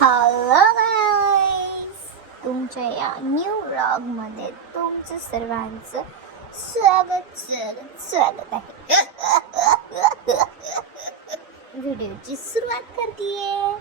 Hello guys, तुमच्या या new व्लॉगमध्ये तुमचं सर्वांचं स्वागत आहे. व्हिडिओची सुरुवात करतीये.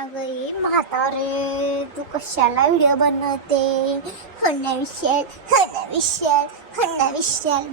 अगं ये म्हातारे, तू कशाला व्हिडिओ बनवते? हन्ना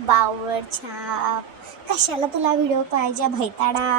बावळ छाप. कशाला तुला व्हिडिओ पाहिजे भैताडा?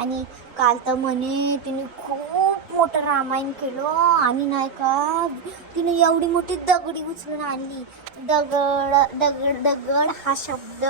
आणि काल तर म्हणे तिने खूप मोठं रामायण केलं आणि नाही का तिने एवढी मोठी दगडी उचलून आणली. दगड दगड दगड हा शब्द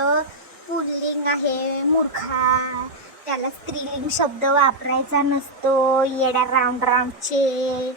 पुल्लिंग आहे मूर्खा. त्याला स्त्रीलिंग शब्द वापरायचा नसतो. येड्या राऊंड राऊंडचे.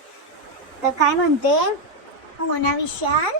तर काय म्हणते मोना विशाल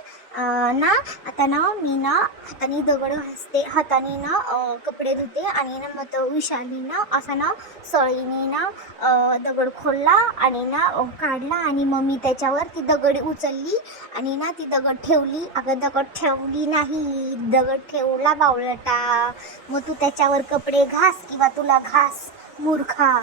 ना, आता ना मी ना हाताने दगड घासते, हाताने ना कपडे धुते आणि ना मग तो विशालनी ना असा ना सळीने ना दगड खोलला आणि ना काढला आणि मग मी त्याच्यावर ती दगड उचलली आणि ना ती दगड ठेवली. अगं दगड ठेवली नाही, दगड ठेवला बावळटा. मग तू त्याच्यावर कपडे घास किंवा तुला घास मूर्खा.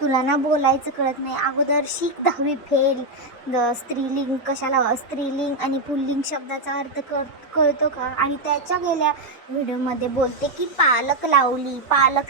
तुला ना बोलायचं कळत नाही. अगोदर शिक 10वी फेल. स्त्रीलिंग कशाला, स्त्रीलिंग आणि पुल्लिंग शब्दाचा अर्थ कळतो का? आणि त्याच्या गेल्या व्हिडिओमध्ये बोलते की पालक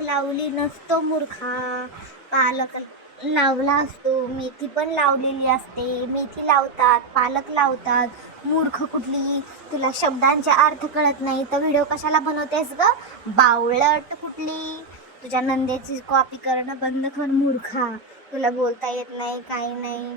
लावली नसतो मूर्खा. पालक लावला असतो, मेथी पण लावलेली असते. मेथी लावतात, पालक लावतात. मूर्ख कुठली, तुला शब्दांचे अर्थ कळत नाही तर व्हिडिओ कशाला बनवतेस ग बावळट कुठली? तुझ्या नंदेची कॉपी करणं बंद कर मूर्खा. तुला बोलता येत नाही, काही नाही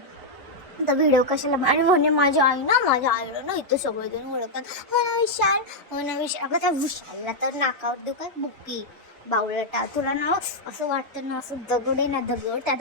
तर व्हिडिओ कशाला? आणि म्हणे माझ्या आईला ना इथं सगळेजण ओळखतात. हो ना विशाल. अगं त्या विशालला तर नाकावर देऊ काय बुक्की बावळटा. तुला ना असं वाटतं ना, असं दगड आहे ना, दगड त्या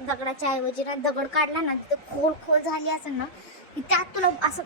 दगडाच्या ऐवजी ना दगड काढला ना तिथं खोल झाली असेल ना, त्यात तुला असं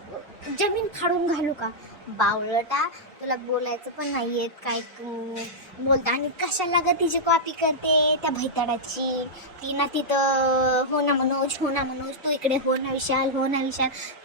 जमीन फाडून घालू का बावळटा? तुला बोलायचं पण नाही येत काय तू बोलता. आणि कशाला ग तिची कॉपी करते त्या भैताडाची? ती ना तिथं हो ना मनोज तू इकडे हो ना विशाल.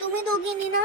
तुम्ही दोघींनी ना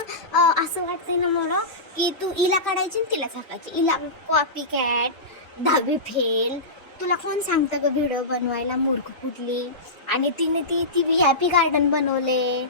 असं वाटतंय ना मला की तू इला काढायची तिला झाकायची. इला कॉपी कॅट, 10वी फेल. तुला कोण सांगतं ग व्हिडिओ बनवायला मूर्ख कुठली? आणि तिने ती हॅपी गार्डन बनवले,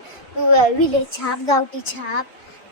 विलेज छाप, गावठी छाप.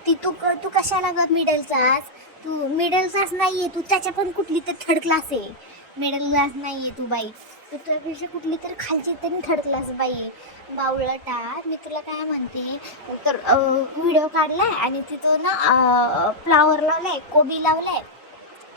ती तू कशाला ग मिडल क्लास? तू मिडल क्लास नाही आहे, तू त्याच्या पण कुठली तर थर्ड क्लास आहे. मिडल क्लास नाही आहे तू बाई. तू तुझ्यापेक्षा कुठली तर खालची तरी थर्ड क्लास बाई आहे बावळटा. मी तुला काय म्हणते, तर व्हिडिओ काढलाय आणि तिथं ना फ्लावर लावलाय, कोबी लावलाय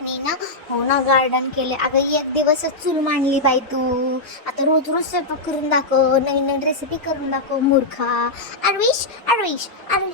आणि ना हो ना गार्डन केले. अगं एक दिवसच चूल मांडली बाई तू. आता रोज स्वयंपाक करून दाखव, नवीन रेसिपी करून दाखव मूर्खा. अरविश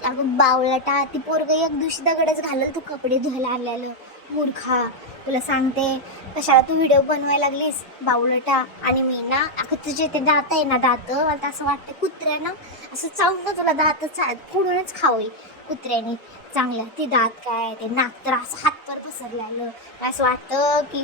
अगं बावळटा. ती पोरग एक दिवशी दगडच घालल तू कपडे धुवायला आलेलं मूर्खा. तुला सांगते कशाला तू व्हिडिओ बनवायला लागलीस बावळटा. आणि मी ना अगं तुझे ते दात आहे ना, दात मला असं वाटतं कुत्र्यानं असं चावून का तुला दात फोडूनच खावे कुत्र्याने चांगलं. ते दात काय, ते नाक तर असं हातवर पसरलेलं. असं वाटतं की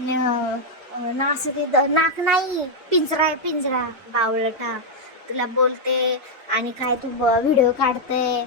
ना असं ते नाक नाही, पिंजरा आहे पिंजरा बावळटा. तुला बोलते आणि काय तू व्हिडिओ काढते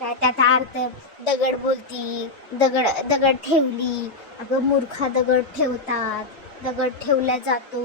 काय त्यात अर्थ? दगड बोलती, दगड ठेवली. अगं मूर्खा, दगड ठेवतात, दगड ठेवला जातो.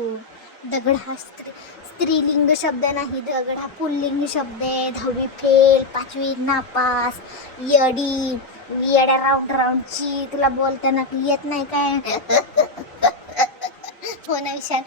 दगड हा स्त्रीलिंग शब्द नाही, दगड हा पुल्लिंग शब्द आहे. 10वी फेल, 5वी नापास, येड्या राऊंडची. तुला बोलताना येत नाही काय? हो ना विशाल.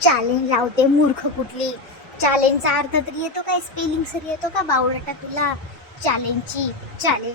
चॅलेंज लावते मूर्ख कुठली? चॅलेंजचा अर्थ तरी येतो काय? स्पेलिंग सर येतो का बावळटा तुला? चॅलेंज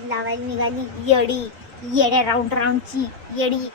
लावायला निघाली येड्या राऊंडची येडी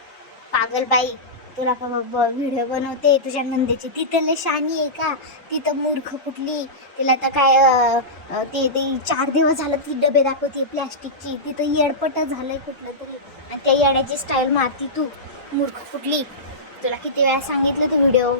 पागलबाई. तुला का व्हिडिओ बनवते तुझ्या नंदेची, तिथं लय शानी आहे का? तिथं मूर्ख कुठली? तिला तर काय ते 4 दिवस झालं ती डबे दाखवते प्लॅस्टिकची. तिथं येडपट झालंय कुठलं तरी आणि त्या येड्याची स्टाईल मारती तू मूर्ख कुठली. तुला किती वेळा सांगितलं तू व्हिडिओ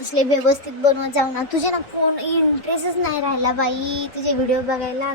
तसले व्यवस्थित बनवत जाऊ ना. तुझे ना फोन इंटरेस्टच नाही राहिला बाई तुझे व्हिडिओ बघायला.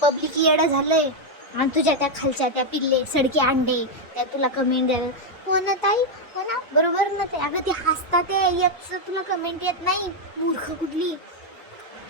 पब्लिक येडं झालंय. आणि तुझ्या त्या खालच्या त्या पिल्ले सडकी अंडे त्या तुला कमेंट द्यायला. हो ना ताई, हो ना बरोबर ना ते. अगं ती हसतात ते एक तुला कमेंट येत नाही मूर्ख कुठली?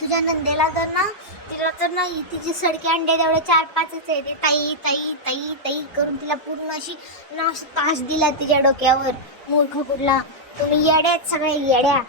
तुझ्या नंदेला तर ना, तिला तर नाही तिचे सडके अंडे तेवढे 4-5च आहे. ते ताई ताई ताई ताई करून तिला पूर्ण अशी ना तास दिला तिच्या डोक्यावर मूर्ख कुठला. तुम्ही येड्यात सगळे येड्या.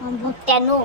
भक्त्यानो,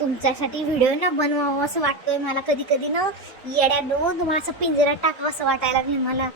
तुमच्यासाठी व्हिडिओ ना बनवावं असं वाटतंय मला. कधी कधी ना येड्यानो तुम्हाला असं पिंजऱ्यात टाकावं असं वाटायला लागले मला.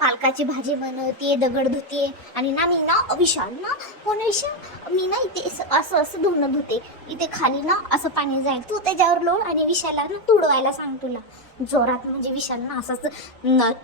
पालकाची भाजी बनवते, दगड धुते, आणि ना मी ना विशाल ना कोणाशी मी ना इथे असं असं धुणं धुते. इथे खाली ना असं पाणी जाईल, तू त्याच्यावर लोळ आणि विशालला ना तुडवायला सांग तुला जोरात. म्हणजे विशाल ना असंच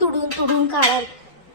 तुडून तुडून काढाल.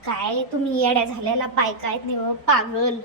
काय तुम्ही येड्या झालेला बायका आहेत नाही पागल.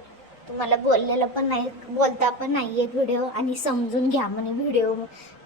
तुम्हाला बोललेलं पण नाही, बोलता पण नाही येत व्हिडिओ, आणि समजून घ्या म्हणे व्हिडिओ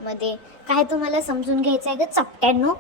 मध्ये. काय तुम्हाला समजून घ्यायचं आहे ग चपट्यांनो?